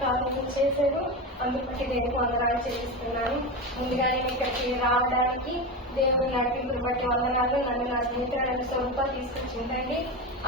కార్యం చేశారు. అందుకని దేవునికి వందనాలు చెల్లిస్తున్నాను. ముందుగా నేను ఇక్కడికి రావడానికి దేవుని నడిపింపుని బట్టి వందనాలు. నన్ను నా స్నేహితులను స్వరూప తీసుకొచ్చిందండి.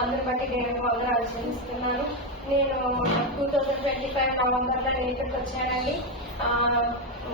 అందుని బట్టి దేవునికి వందనాలు చెల్లిస్తున్నాను. నేను 2025 నవంబర్లో నేను ఇక్కడికి వచ్చానండి.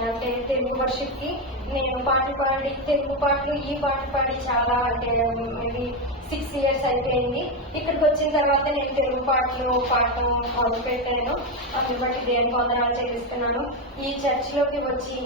అంటే తెలుగు వర్షిప్కి నేను పాటలు పాడి తెలుగు పాటలు ఈ పాటలు పాడి చాలా అంటే మేబీ 6 years అయిపోయింది. ఇక్కడికి వచ్చిన తర్వాత నేను తెలుగు పాటలు పాడటం మొదలు పెట్టాను. అందుని బట్టి దేవునికి వందనాలు చెల్లిస్తున్నాను. ఈ చర్చిలోకి వచ్చి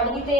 అడిగితే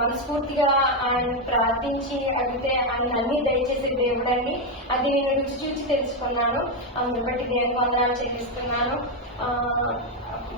మనస్ఫూర్తిగా ఆయన ప్రార్థించి అడిగితే ఆయన అన్ని దయచేసే దేవుడండి. అది నేను రుచి చూసి తెలుసుకున్నాను. అందుని బట్టి దేవునికి వందనాలు చెల్లిస్తున్నాను.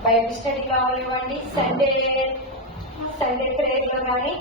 బైబిల్ స్టడీ కావాలివ్వండి, సండే ప్రేయర్లో కానీ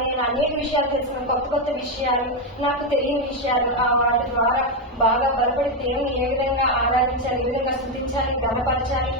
నేను అనేక విషయాలు తెలుసుకున్నాను. కొత్త విషయాలు, నాకు తెలియని విషయాలు, వాటి ద్వారా బాగా బలపడి దేవుని ఏ విధంగా ఆరాధించాలి, ఏ విధంగా స్తుతించాలి, గణపరచాలి,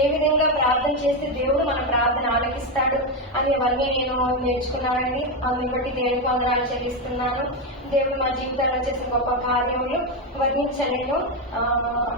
ఏ విధంగా ప్రార్థన చేస్తే దేవుడు మన ప్రార్థన ఆలకిస్తాడు అనేవన్నీ నేను నేర్చుకున్నానండి. అందుని బట్టి దేవునికి వందనాలు చెల్లిస్తున్నాను. దేవుడు మా జీవితంలో చేసిన గొప్ప కార్యములు వర్ణించలేను.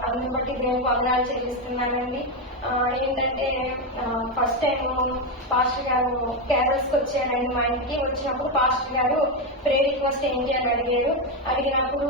అందుని బట్టి దేవునికి వందనాలు చెల్లిస్తున్నానండి. ఏంటంటే ఫస్ట్ టైం పాస్టర్ గారు క్యారల్స్కి వచ్చారండి మా ఇంటికి. వచ్చినప్పుడు పాస్టర్ గారు ప్రేయర్ రిక్వెస్ట్ ఏంటి అని అడిగినప్పుడు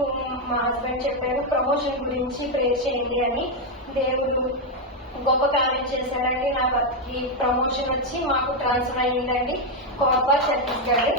మా హస్బెండ్ చెప్పారు ప్రమోషన్ గురించి ప్రేయర్ చేయండి అని. దేవుడు గొప్ప కార్యం చేశాడండి. నా భర్తకి ప్రమోషన్ వచ్చి మాకు ట్రాన్స్ఫర్ అయ్యిందండి కోర్బా ఛత్తీస్గఢ్.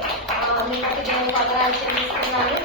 మీకు నేను వందనాలు చెల్లిస్తున్నాను.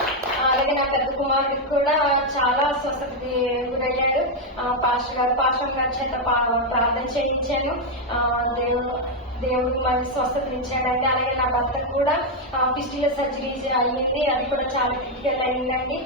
అలాగే నా పెద్ద కుమారుడికి కూడా చాలా స్వస్థతకి గురయ్యాడు. పాస్టర్ గారి చేత ప్రార్థన చేయించాను. దేవుడు మనకి స్వస్థత ఇచ్చాడండి. అలాగే నా భర్తకు కూడా ఫిస్టుల సర్జరీ అయ్యింది. అది కూడా చాలా క్రిటికల్ అయిందండి.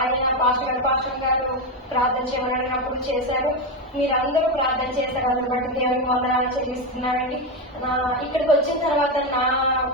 ఆయన పాస్టర్ గారు ప్రార్థన చేయమన్నప్పుడు చేశారు. మీరందరూ ప్రార్థన చేశారు. అందుని బట్టి దేవునికి వందనాలు చెల్లిస్తున్నానండి. ఇక్కడికి వచ్చిన తర్వాత నా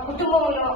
కుటుంబంలో,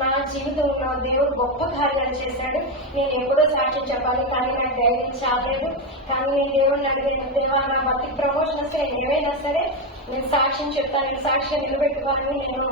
నా జీవితంలో దేవుడు గొప్ప కార్యాలు చేశాడు. నేను ఎప్పుడో సాక్ష్యం చెప్పాలి కానీ నాకు ధైర్యం చాలేదు. కానీ నేను దేవుడిని అడిగిన దేవా నా భర్తకి ప్రమోషన్ వస్తే ఏమైనా సరే నేను సాక్ష్యం చెప్తాను, నేను సాక్ష్యం నిలబెట్టుకోవాలని నేను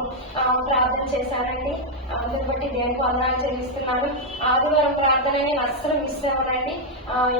ప్రార్థన చేశానండి. అందుని బట్టి దేవునికి వందనాలు చెల్లిస్తున్నాను. ఆదివారం ప్రార్థన నేను అస్సలు మిస్ అవ్వనండి.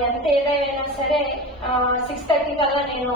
ఎంత ఏదైనా సరే 6:30 కల్లా నేను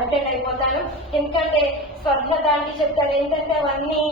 అటెండ్ అయిపోతాను. ఎందుకంటే స్వర్గ దాంటి చెప్తాడు. ఏంటంటే అవన్నీ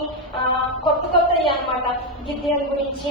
కొత్తవి అనమాట. గిద్యోను గురించి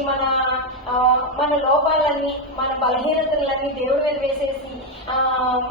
మన లోపాలన్నీ, మన బలహీనతలన్నీ దేవుడి మీద వేసేసి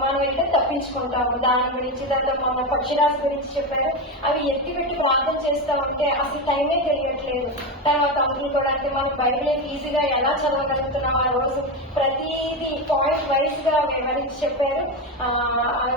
మనం అయితే తప్పించుకుంటాము. దాని గురించి దాంతో మన పక్షిరాశి గురించి చెప్పారు. అవి ఎత్తి పెట్టి ప్రార్థన చేస్తూ ఉంటే అసలు టైమే తెలియట్లేదు. తర్వాత అందులో కూడా అంటే మనం బైబిల్ ఈజీగా ఎలా చదవగలుగుతున్నాం ఆ రోజు ప్రతిదీ పాయింట్ వైజ్ గా వివరించి చెప్పారు.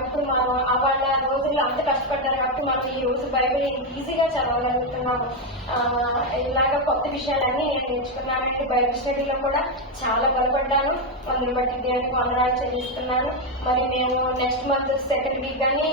ఇప్పుడు మనం వాళ్ళ రోజుల్లో అంత కష్టపడ్డారు కాబట్టి మనం ఈ రోజు బైబిల్ ఈజీగా చదవగలుగుతున్నాము. ఇలాగా కొత్త విషయాలన్నీ నేను నేర్చుకున్నానంటే బైబిల్ స్టడీలో కూడా చాలా బలపడ్డాను. అందుని బట్టి దేవునికి వందనాలు చెల్లిస్తున్నాను. మరి మేము నెక్స్ట్ మంత్ సెకండ్ వీక్ కానీ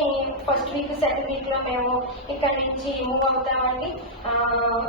ఫస్ట్ వీక్ సెకండ్ వీక్ లో మేము ఇక్కడ నుంచి మూవ్ అవుతామండి.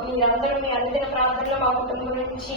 మీరందరూ మీ అనుదిన ప్రార్థనలో మా కుటుంబం గురించి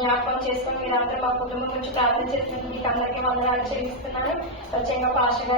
జ్ఞాపకం చేసుకుని మీరందరూ మా కుటుంబం గురించి ప్రార్థన చేస్తున్న మీకు అందరికీ వందనాలు చెల్లిస్తున్నాను. స్వచ్ఛంగా పాస్టర్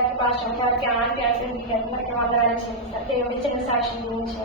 గారికి, ఆంటీ మీకు అందరికీ వందనాలు చెల్లిస్తాను. దేవుడి చిన్న సాక్ష్యం గురించి